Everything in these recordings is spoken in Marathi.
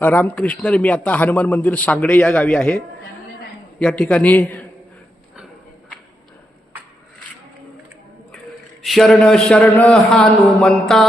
रामकृष्ण. मी आता हनुमान मंदिर सांगडे या गावी आहे. या ठिकाणी शरण शरण हनुमंता,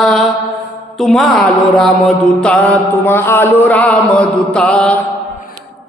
तुम्हा आलो रामदूता, तुम्हा आलो रामदूता.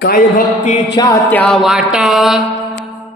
काय भक्तीच्या त्या वाटा,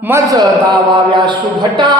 मज दावाव्या सुभटा,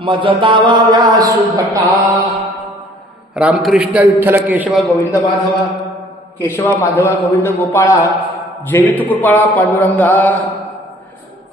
मज दावाव्या सुभटा. रामकृष्ण विठ्ठल केशवा गोविंद माधवा, केशवा माधवा गोविंद गोपाळा, जयवित कृपाळा पांडुरंगा,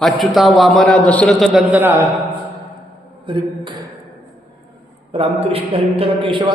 अच्युता वामना दशरथ नंदना. रामकृष्ण विठ्ठल केशवा.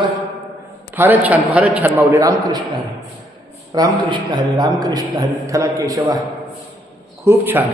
फारच छान माऊली. रामकृष्ण हरी, रामकृष्ण हरी, रामकृष्ण हरी विठ्ठल केशवा. खूप छान,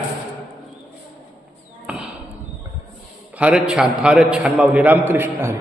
फारच छान माऊली. रामकृष्ण हरी.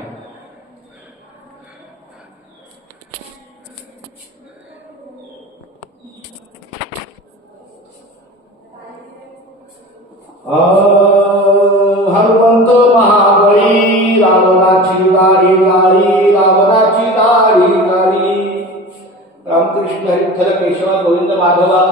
हनुमंत महाबळी, रावणाची गाडी गाडी, रावणाची गाडी गाडी. रामकृष्ण हरी विठ्ठल केशवा गोविंद माधवा,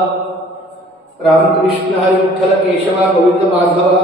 रामकृष्ण हरी विठ्ठल केशवा गोविंद माधवा,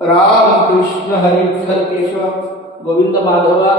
रामकृष्ण हरी विठ्ठल केशवा गोविंद माधवा.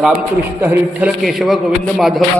रामकृष्ण हरी विठ्ठल केशवा गोविंद माधवा,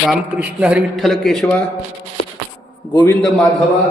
रामकृष्ण हरी विठ्ठल केशवा गोविंद माधवा,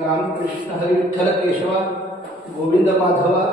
रामकृष्ण हरी विठ्ठल केशवा गोविंद माधवा.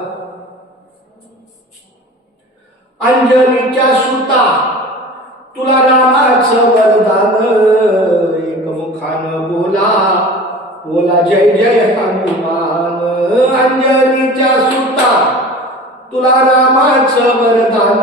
अंजनीच्या सुता, तुला रामाचं वरदान, एकमुखानं बोला बोला जय जय हनुमान. अंजनीच्या सुता, तुला रामाचं वरदान,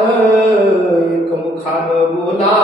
एकमुखानं बोला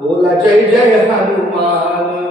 बोला जय जय हनुमान.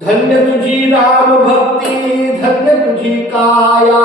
धन्य तुझी राम भक्ती, धन्य तुझी काया,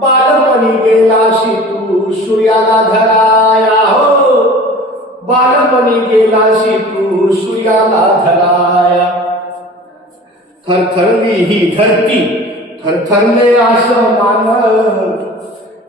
बालपणी गेलाशी तू सूर्याला धराया. हो, बालपणी गेलाशी तू सूर्याला धराया. थरथरली ही धरती, थरथरले आसमान,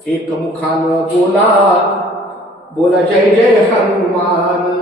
एकमुखानं बोला बोला जय जय हनुमान.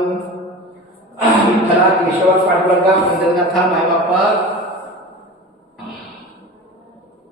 विठ्ठला केशवा पांडुरंगा पंढरनाथा माय बाप्पा.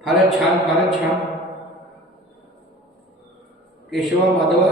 फारच छान केशवा माधवा.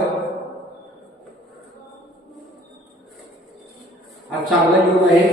आज चांगला योग आहे.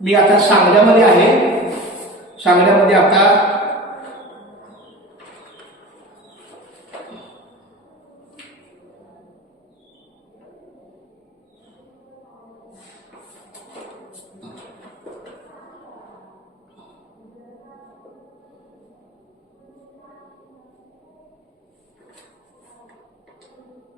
मी आता सांगण्यामध्ये आहे. सांगण्यामध्ये आता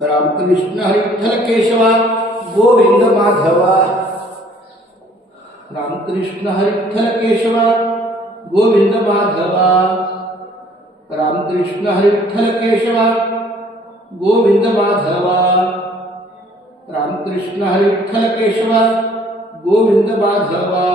रामकृष्ण हरी विठ्ठल केशवा गोविंद माधवा, रामकृष्ण हरी विठ्ठल केशवा गोविंद माधवा, रामकृष्ण हरी विठ्ठल केशवा गोविंद माधवा, रामकृष्ण हरी विठ्ठल केशवा गोविंद माधवा,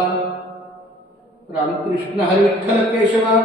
रामकृष्ण हरी विठ्ठल केशवा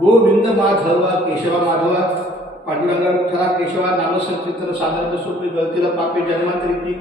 गोविंद माधवा. केशवा माधवा पांडुरंगा विठ्ठला केशवा नामसंकीर्तन साधारण सोपी गळतीला पापे जन्मांतरी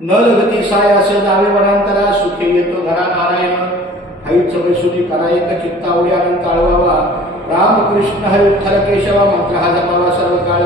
न लगती साय असे जावे वनांतरा. सुखे येतो घरा नारायण, हाईच वैसुती करायक चित्तावडी अनंत आळवावा. रामकृष्ण हरी विठ्ठल केशवा मंत्र हा जपावा सर्व काळ.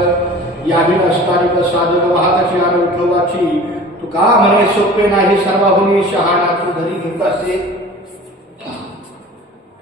याही असतानिक साधक वाहताची आन विठोबाची. तुका म्हणे सोपे नाही सर्वाहुनी शहाणा तू घरी घेत असे.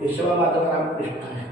केशवा माधव रामकृष्ण.